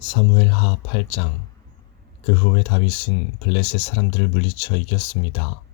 사무엘하 8장. 그 후에 다윗은 블레셋 사람들을 물리쳐 이겼습니다.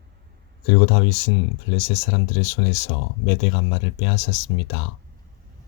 그리고 다윗은 블레셋 사람들의 손에서 메대간마를 빼앗았습니다.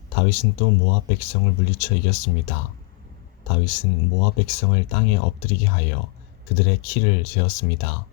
다윗은 또 모압 백성을 물리쳐 이겼습니다. 다윗은 모압 백성을 땅에 엎드리게 하여 그들의 키를 재었습니다.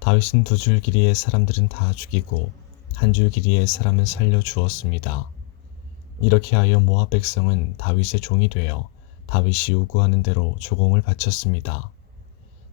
다윗은 2줄 길이의 사람들은 다 죽이고 1줄 길이의 사람은 살려 주었습니다. 이렇게 하여 모압 백성은 다윗의 종이 되어 다윗이 요구하는 대로 조공을 바쳤습니다.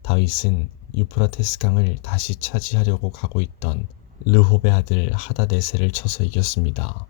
다윗은 유프라테스 강을 다시 차지하려고 가고 있던 르홉의 아들 하다데셀을 쳐서 이겼습니다.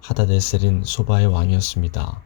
하다데셀은 소바의 왕이었습니다.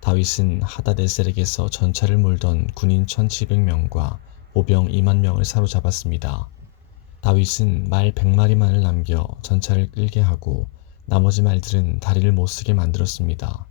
다윗은 하다데셀에게서 전차를 몰던 군인 1700명과 보병 2만 명을 사로잡았습니다. 다윗은 말 100마리만을 남겨 전차를 끌게 하고 나머지 말들은 다리를 못쓰게 만들었습니다.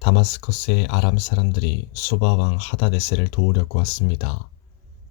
다마스커스의 아람 사람들이 소바 왕 하다데셀을 도우려고 왔습니다.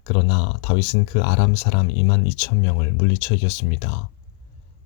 그러나 다윗은 그 아람 사람 2만 2천 명을 물리쳐 이겼습니다.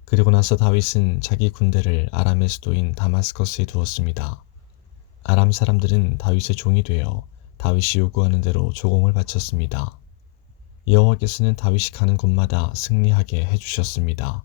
그리고 나서 다윗은 자기 군대를 아람의 수도인 다마스커스에 두었습니다. 아람 사람들은 다윗의 종이 되어 다윗이 요구하는 대로 조공을 바쳤습니다. 여호와께서는 다윗이 가는 곳마다 승리하게 해주셨습니다.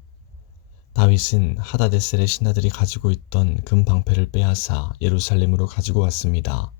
다윗은 하다데셀의 신하들이 가지고 있던 금 방패를 빼앗아 예루살렘으로 가지고 왔습니다.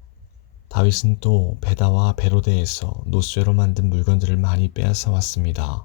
다윗은 또 베다와 베로데에서 노쇠로 만든 물건들을 많이 빼앗아 왔습니다.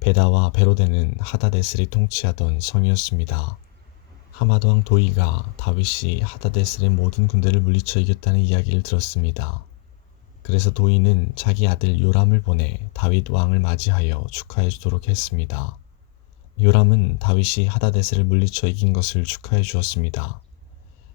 베다와 베로데는 하다데셀이 통치하던 성이었습니다. 하마드 왕 도이가 다윗이 하다데셀의 모든 군대를 물리쳐 이겼다는 이야기를 들었습니다. 그래서 도이는 자기 아들 요람을 보내 다윗 왕을 맞이하여 축하해 주도록 했습니다. 요람은 다윗이 하다데셀을 물리쳐 이긴 것을 축하해 주었습니다.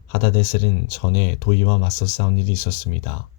하다데셀은 전에 도이와 맞서 싸운 일이 있었습니다.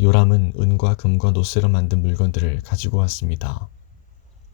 요람은 은과 금과 노쇠로 만든 물건들을 가지고 왔습니다.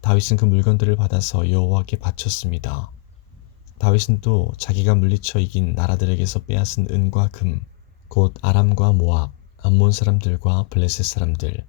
다윗은 그 물건들을 받아서 여호와께 바쳤습니다. 다윗은 또 자기가 물리쳐 이긴 나라들에게서 빼앗은 은과 금, 곧 아람과 모압, 암몬 사람들과 블레셋 사람들,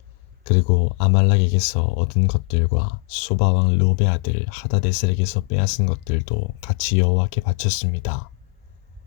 그리고 아말렉에게서 얻은 것들과 소바왕 르홉의 아들 하다데셀에게서 빼앗은 것들도 같이 여호와께 바쳤습니다.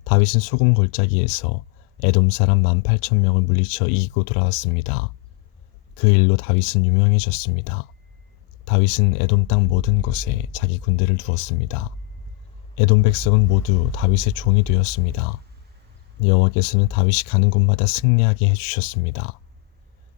다윗은 소금 골짜기에서 에돔 사람 18,000명을 물리쳐 이기고 돌아왔습니다. 그 일로 다윗은 유명해졌습니다. 다윗은 에돔 땅 모든 곳에 자기 군대를 두었습니다. 에돔 백성은 모두 다윗의 종이 되었습니다. 여호와께서는 다윗이 가는 곳마다 승리하게 해주셨습니다.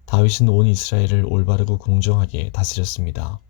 다윗은 온 이스라엘을 올바르고 공정하게 다스렸습니다.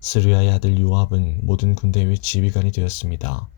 스루야의 아들 요압은 모든 군대의 지휘관이 되었습니다.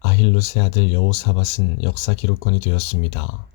아힐롯의 아들 여호사밧은 역사 기록관이 되었습니다.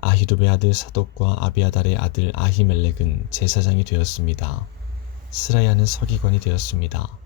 아히두베의 아들 사독과 아비아달의 아들 아히멜렉은 제사장이 되었습니다. 스라야는 서기관이 되었습니다.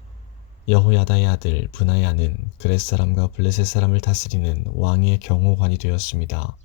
여호야다의 아들 브나야는 그렛 사람과 블레셋 사람을 다스리는 왕의 경호관이 되었습니다.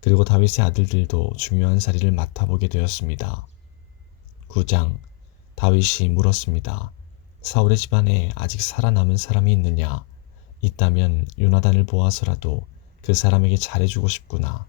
그리고 다윗의 아들들도 중요한 자리를 맡아보게 되었습니다. 9장. 다윗이 물었습니다. 사울의 집안에 아직 살아남은 사람이 있느냐? 있다면 요나단을 보아서라도 그 사람에게 잘해주고 싶구나.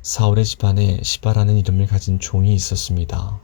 사울의 집안에 시바라는 이름을 가진 종이 있었습니다.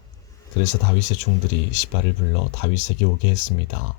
그래서 다윗의 종들이 시바를 불러 다윗에게 오게 했습니다.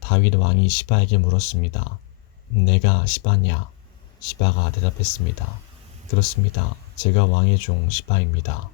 다윗 왕이 시바에게 물었습니다. 내가 시바냐? 시바가 대답했습니다. 그렇습니다. 제가 왕의 종 시바입니다.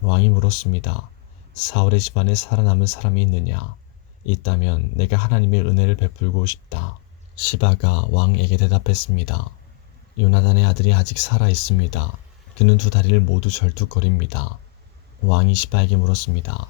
왕이 물었습니다. 사울의 집안에 살아남은 사람이 있느냐? 있다면 내가 하나님의 은혜를 베풀고 싶다. 시바가 왕에게 대답했습니다. 요나단의 아들이 아직 살아 있습니다. 그는 2다리를 모두 절뚝거립니다. 왕이 시바에게 물었습니다.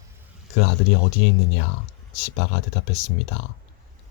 그 아들이 어디에 있느냐? 시바가 대답했습니다.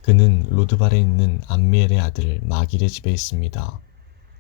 그는 로드발에 있는 암미엘의 아들 마길의 집에 있습니다.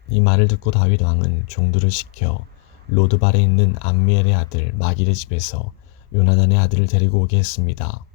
이 말을 듣고 다윗 왕은 종들을 시켜 로드발에 있는 암미엘의 아들 마길의 집에서 요나단의 아들을 데리고 오게 했습니다.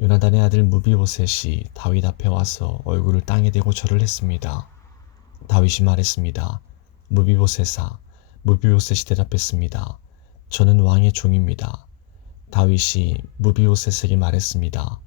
요나단의 아들 무비보셋이 다윗 앞에 와서 얼굴을 땅에 대고 절을 했습니다. 다윗이 말했습니다. 무비보셋아. 무비보셋이 대답했습니다. 저는 왕의 종입니다. 다윗이 무비보셋에게 말했습니다.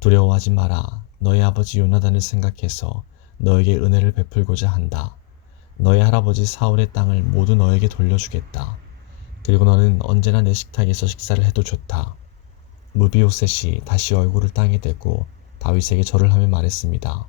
두려워하지 마라. 너의 아버지 요나단을 생각해서 너에게 은혜를 베풀고자 한다. 너의 할아버지 사울의 땅을 모두 너에게 돌려주겠다. 그리고 너는 언제나 내 식탁에서 식사를 해도 좋다. 무비보셋이 다시 얼굴을 땅에 대고 다윗에게 절을 하며 말했습니다.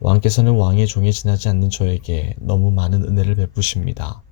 왕께서는 왕의 종에 지나지 않는 저에게 너무 많은 은혜를 베푸십니다.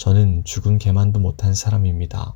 저는 죽은 개만도 못한 사람입니다.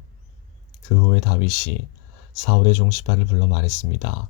그 후에 다윗이 사울의 종 시바를 불러 말했습니다.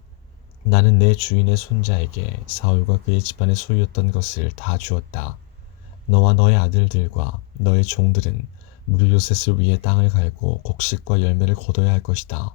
나는 내 주인의 손자에게 사울과 그의 집안의 소유였던 것을 다 주었다. 너와 너의 아들들과 너의 종들은 무비보셋을 위해 땅을 갈고 곡식과 열매를 거둬야 할 것이다.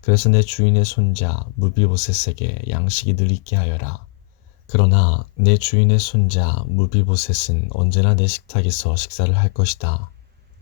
그래서 내 주인의 손자 무비보셋에게 양식이 늘 있게 하여라. 그러나 내 주인의 손자 무비보셋은 언제나 내 식탁에서 식사를 할 것이다.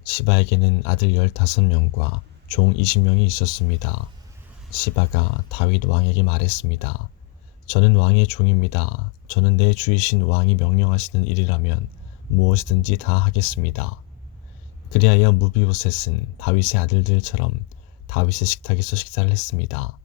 시바에게는 아들 15명과 종 20명이 있었습니다. 시바가 다윗 왕에게 말했습니다. 저는 왕의 종입니다. 저는 내 주이신 왕이 명령하시는 일이라면 무엇이든지 다 하겠습니다. 그리하여 무비보셋은 다윗의 아들들처럼 다윗의 식탁에서 식사를 했습니다.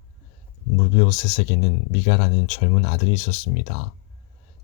무비보셋에게는 미가라는 젊은 아들이 있었습니다.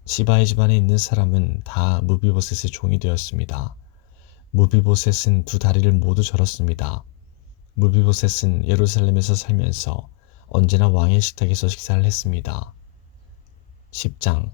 시바의 집안에 있는 사람은 다 무비보셋의 종이 되었습니다. 무비보셋은 두 다리를 모두 절었습니다. 무비보셋은 예루살렘에서 살면서 언제나 왕의 식탁에서 식사를 했습니다. 10장.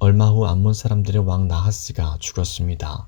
얼마 후 암몬 사람들의 왕 나하스가 죽었습니다.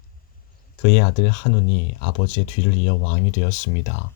그의 아들 한운이 아버지의 뒤를 이어 왕이 되었습니다.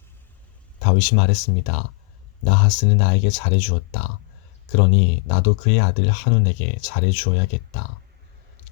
다윗이 말했습니다. 나하스는 나에게 잘해주었다. 그러니 나도 그의 아들 한운에게 잘해주어야겠다.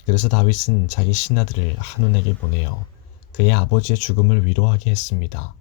그래서 다윗은 자기 신하들을 한운에게 보내어 그의 아버지의 죽음을 위로하게 했습니다.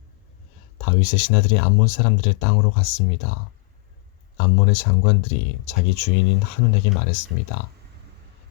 다윗의 신하들이 암몬 사람들의 땅으로 갔습니다. 암몬의 장관들이 자기 주인인 한운에게 말했습니다.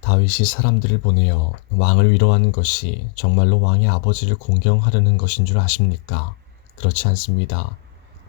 다윗이 사람들을 보내어 왕을 위로하는 것이 정말로 왕의 아버지를 공경하려는 것인 줄 아십니까? 그렇지 않습니다.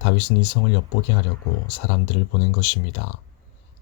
다윗은 이 성을 엿보게 하려고 사람들을 보낸 것입니다.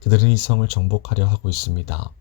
그들은 이 성을 정복하려 하고 있습니다.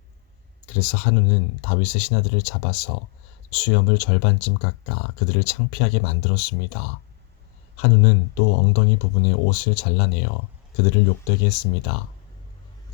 그래서 한우는 다윗의 신하들을 잡아서 수염을 절반쯤 깎아 그들을 창피하게 만들었습니다. 한우는 또 엉덩이 부분에 옷을 잘라내어 그들을 욕되게 했습니다.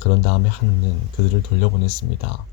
그런 다음에 한우는 그들을 돌려보냈습니다.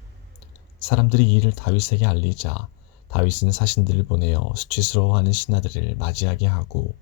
사람들이 이 일을 다윗에게 알리자 다윗은 사신들을 보내어 수치스러워하는 신하들을 맞이하게 하고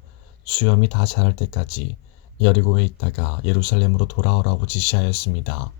수염이 다 자랄 때까지 여리고에 있다가 예루살렘으로 돌아오라고 지시하였습니다.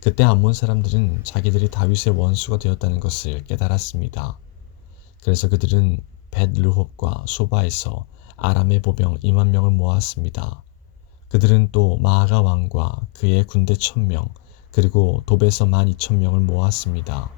그때 암몬 사람들은 자기들이 다윗의 원수가 되었다는 것을 깨달았습니다. 그래서 그들은 벳르홉과 소바에서 아람의 보병 2만 명을 모았습니다. 그들은 또 마아가 왕과 그의 군대 1000명 그리고 돕에서 12,000명을 모았습니다.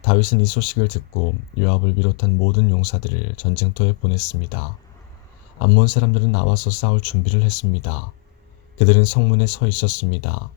다윗은 이 소식을 듣고 요압을 비롯한 모든 용사들을 전쟁터에 보냈습니다. 암몬 사람들은 나와서 싸울 준비를 했습니다. 그들은 성문에 서 있었습니다.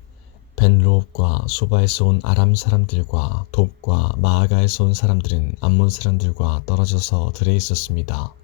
벤르홉과 소바에서 온 아람 사람들과 돕과 마아가에서 온 사람들은 암몬 사람들과 떨어져서 들에 있었습니다.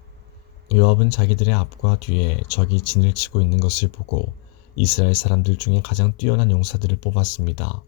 요압은 자기들의 앞과 뒤에 적이 진을 치고 있는 것을 보고 이스라엘 사람들 중에 가장 뛰어난 용사들을 뽑았습니다.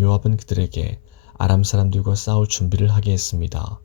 요압은 그들에게 아람 사람들과 싸울 준비를 하게 했습니다.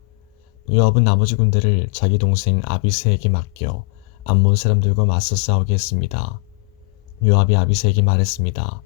요압은 나머지 군대를 자기 동생 아비새에게 맡겨 암몬 사람들과 맞서 싸우게 했습니다. 요압이 아비새에게 말했습니다.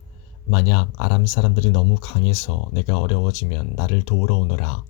만약 아람 사람들이 너무 강해서 내가 어려워지면 나를 도우러 오너라.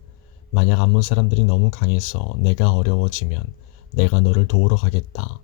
만약 암몬 사람들이 너무 강해서 내가 어려워지면 내가 너를 도우러 가겠다.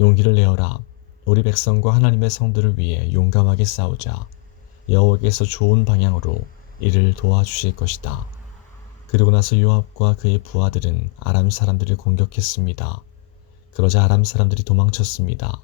용기를 내어라. 우리 백성과 하나님의 성들을 위해 용감하게 싸우자. 여호와께서 좋은 방향으로 이를 도와주실 것이다. 그리고 나서 요압과 그의 부하들은 아람 사람들을 공격했습니다. 그러자 아람 사람들이 도망쳤습니다.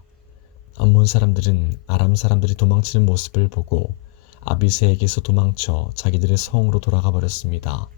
암몬 사람들은 아람 사람들이 도망치는 모습을 보고 아비새에게서 도망쳐 자기들의 성으로 돌아가 버렸습니다.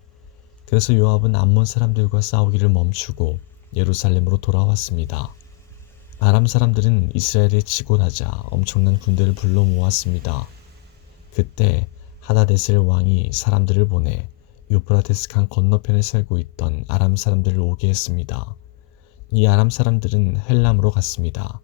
그래서 요압은 암몬 사람들과 싸우기를 멈추고 예루살렘으로 돌아왔습니다. 아람 사람들은 이스라엘에 치고 나자 엄청난 군대를 불러 모았습니다. 그때 하다데셀 왕이 사람들을 보내 유프라테스 강 건너편에 살고 있던 아람 사람들을 오게 했습니다. 이 아람 사람들은 헬람으로 갔습니다.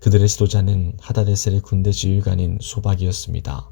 그들의 지도자는 하다데셀의 군대 지휘관인 소박이었습니다.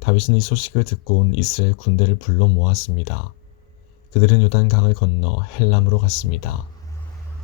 다윗은 이 소식을 듣고 온 이스라엘 군대를 불러 모았습니다. 그들은 요단강을 건너 헬람으로 갔습니다.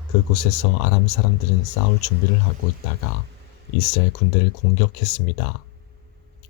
그곳에서 아람 사람들은 싸울 준비를 하고 있다가 이스라엘 군대를 공격했습니다.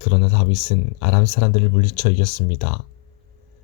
그러나 다윗은 아람 사람들을 물리쳐 이겼습니다.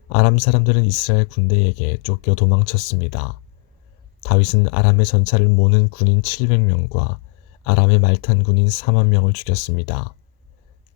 아람 사람들은 이스라엘 군대에게 쫓겨 도망쳤습니다. 다윗은 아람의 전차를 모는 군인 700명과 아람의 말탄 군인 4만 명을 죽였습니다.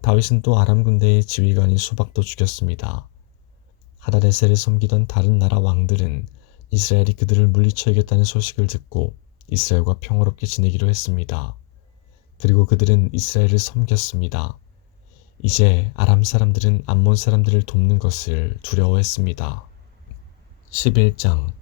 다윗은 또 아람 군대의 지휘관인 소박도 죽였습니다. 하다데셀을 섬기던 다른 나라 왕들은 이스라엘이 그들을 물리쳐 이겼다는 소식을 듣고 이스라엘과 평화롭게 지내기로 했습니다. 그리고 그들은 이스라엘을 섬겼습니다. 이제 아람 사람들은 암몬 사람들을 돕는 것을 두려워했습니다. 11장.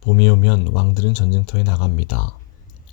봄이 오면 왕들은 전쟁터에 나갑니다.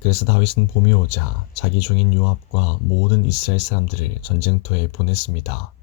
그래서 다윗은 봄이 오자 자기 종인 요압과 모든 이스라엘 사람들을 전쟁터에 보냈습니다.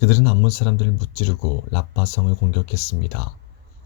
그들은 암몬 사람들을 무찌르고 라빠성을 공격했습니다.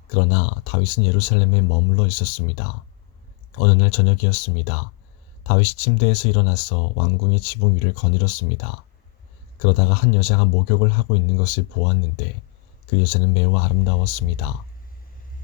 그러나 다윗은 예루살렘에 머물러 있었습니다. 어느 날 저녁이었습니다. 다윗이 침대에서 일어나서 왕궁의 지붕 위를 거닐었습니다. 그러다가 한 여자가 목욕을 하고 있는 것을 보았는데 그 여자는 매우 아름다웠습니다.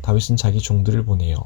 다윗은 자기 종들을 보내어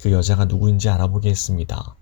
그 여자가 누구인지 알아보게 했습니다.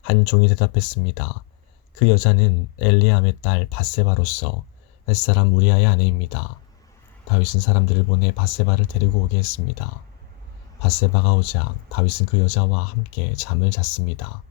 한 종이 대답했습니다. 그 여자는 엘리암의 딸 밧세바로서 햇사람 우리아의 아내입니다. 다윗은 사람들을 보내 밧세바를 데리고 오게 했습니다. 밧세바가 오자 다윗은 그 여자와 함께 잠을 잤습니다.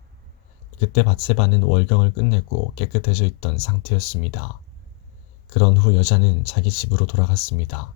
그때 밧세바는 월경을 끝내고 깨끗해져 있던 상태였습니다. 그런 후 여자는 자기 집으로 돌아갔습니다.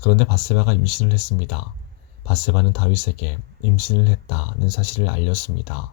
그런데 밧세바가 임신을 했습니다. 밧세바는 다윗에게 임신을 했다는 사실을 알렸습니다.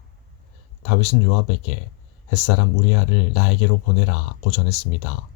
다윗은 요압에게 햇사람 우리아를 나에게로 보내라고 전했습니다.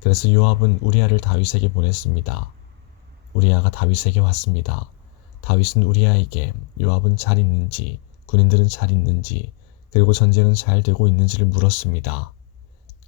그래서 요압은 우리아를 다윗에게 보냈습니다. 우리아가 다윗에게 왔습니다. 다윗은 우리아에게 요압은 잘 있는지, 군인들은 잘 있는지, 그리고 전쟁은 잘 되고 있는지를 물었습니다.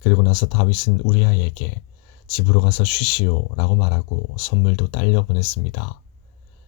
그리고 나서 다윗은 우리아에게 집으로 가서 쉬시오 라고 말하고 선물도 딸려 보냈습니다.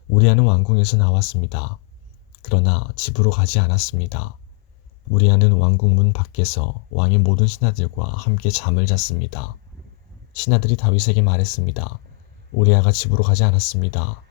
우리아는 왕궁에서 나왔습니다. 그러나 집으로 가지 않았습니다. 우리아는 왕궁 문 밖에서 왕의 모든 신하들과 함께 잠을 잤습니다. 신하들이 다윗에게 말했습니다. 우리아가 집으로 가지 않았습니다.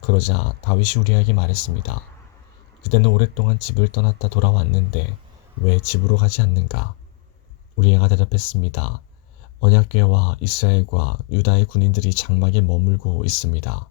그러자 다윗이 우리아에게 말했습니다. 그대는 오랫동안 집을 떠났다 돌아왔는데 왜 집으로 가지 않는가? 우리아가 대답했습니다. 언약궤와 이스라엘과 유다의 군인들이 장막에 머물고 있습니다.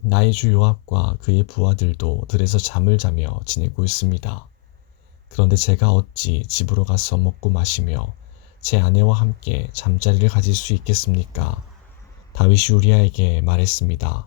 나의 주 요압과 그의 부하들도 들에서 잠을 자며 지내고 있습니다. 그런데 제가 어찌 집으로 가서 먹고 마시며 제 아내와 함께 잠자리를 가질 수 있겠습니까? 다윗이 우리아에게 말했습니다.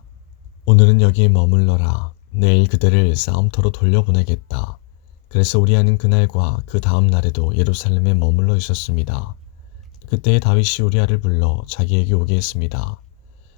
오늘은 여기에 머물러라. 내일 그대를 싸움터로 돌려보내겠다. 그래서 우리아는 그날과 그 다음 날에도 예루살렘에 머물러 있었습니다. 그때에 다윗이 우리아를 불러 자기에게 오게 했습니다.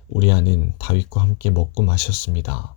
우리아는 다윗과 함께 먹고 마셨습니다.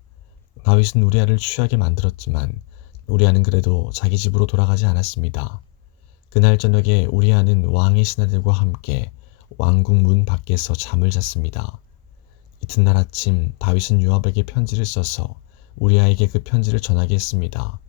다윗은 우리아를 취하게 만들었지만 우리아는 그래도 자기 집으로 돌아가지 않았습니다. 그날 저녁에 우리아는 왕의 신하들과 함께 왕궁 문 밖에서 잠을 잤습니다. 이튿날 아침 다윗은 요압에게 편지를 써서 우리아에게 그 편지를 전하게 했습니다.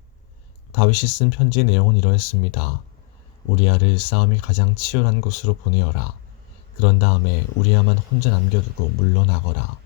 다윗이 쓴 편지의 내용은 이러했습니다. 우리아를 싸움이 가장 치열한 곳으로 보내어라. 그런 다음에 우리아만 혼자 남겨두고 물러나거라.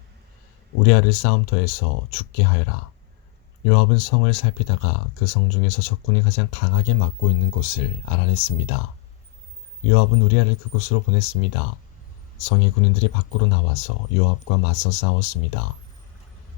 우리아를 싸움터에서 죽게 하여라. 요압은 성을 살피다가 그 성 중에서 적군이 가장 강하게 막고 있는 곳을 알아냈습니다. 요압은 우리아를 그곳으로 보냈습니다. 성의 군인들이 밖으로 나와서 요압과 맞서 싸웠습니다.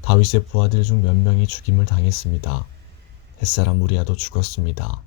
다윗의 부하들 중 몇 명이 죽임을 당했습니다. 햇사람 우리아도 죽었습니다.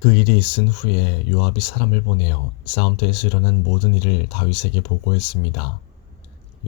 그 일이 있은 후에 요압이 사람을 보내어 싸움터에서 일어난 모든 일을 다윗에게 보고했습니다.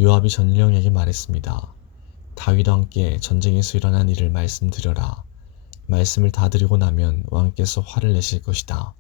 요압이 전령에게 말했습니다. 다윗과 함께 전쟁에서 일어난 일을 말씀드려라. 말씀을 다 드리고 나면 왕께서 화를 내실 것이다.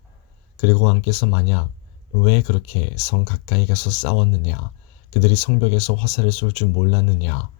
그리고 왕께서 만약 왜 그렇게 성 가까이 가서 싸웠느냐, 그들이 성벽에서 화살을 쏠 줄 몰랐느냐,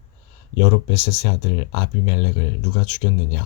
여룻베셋의 아들 아비멜렉을 누가 죽였느냐,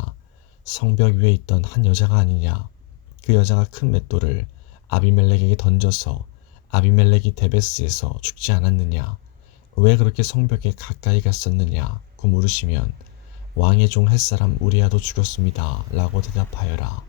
성벽 위에 있던 한 여자가 아니냐, 그 여자가 큰 맷돌을 아비멜렉에게 던져서 아비멜렉이 데베스에서 죽지 않았느냐, 왜 그렇게 성벽에 가까이 갔었느냐 고 물으시면 왕의 종 햇사람 우리아도 죽었습니다 라고 대답하여라.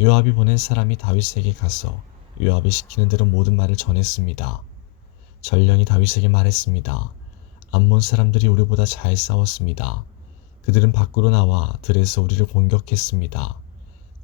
요압이 보낸 사람이 다윗에게 가서 요압이 시키는 대로 모든 말을 전했습니다. 전령이 다윗에게 말했습니다. 암몬 사람들이 우리보다 잘 싸웠습니다. 그들은 밖으로 나와 들에서 우리를 공격했습니다.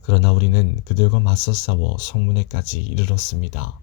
그러나 우리는 그들과 맞서 싸워 성문에까지 이르렀습니다.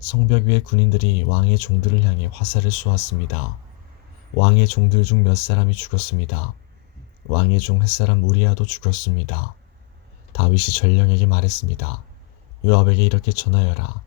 성벽 위의 군인들이 왕의 종들을 향해 화살을 쏘았습니다. 왕의 종들 중 몇 사람이 죽었습니다. 왕의 종 햇사람 우리아도 죽었습니다. 다윗이 전령에게 말했습니다. 요압에게 이렇게 전하여라.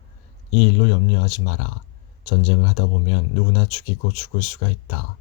이 일로 염려하지 마라. 전쟁을 하다 보면 누구나 죽이고 죽을 수가 있다.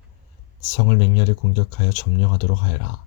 성을 맹렬히 공격하여 점령하도록 하여라.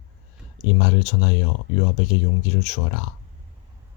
이 말을 전하여 요압에게 용기를 주어라.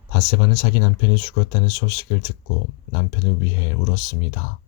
바세바는 자기 남편이 죽었다는 소식을 듣고 남편을 위해 울었습니다.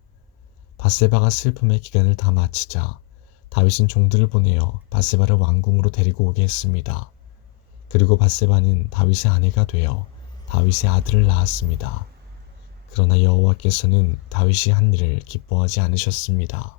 바세바가 슬픔의 기간을 다 마치자 다윗은 종들을 보내어 바세바를 왕궁으로 데리고 오게 했습니다. 그리고 바세바는 다윗의 아내가 되어 다윗의 아들을 낳았습니다. 그러나 여호와께서는 다윗이 한 일을 기뻐하지 않으셨습니다.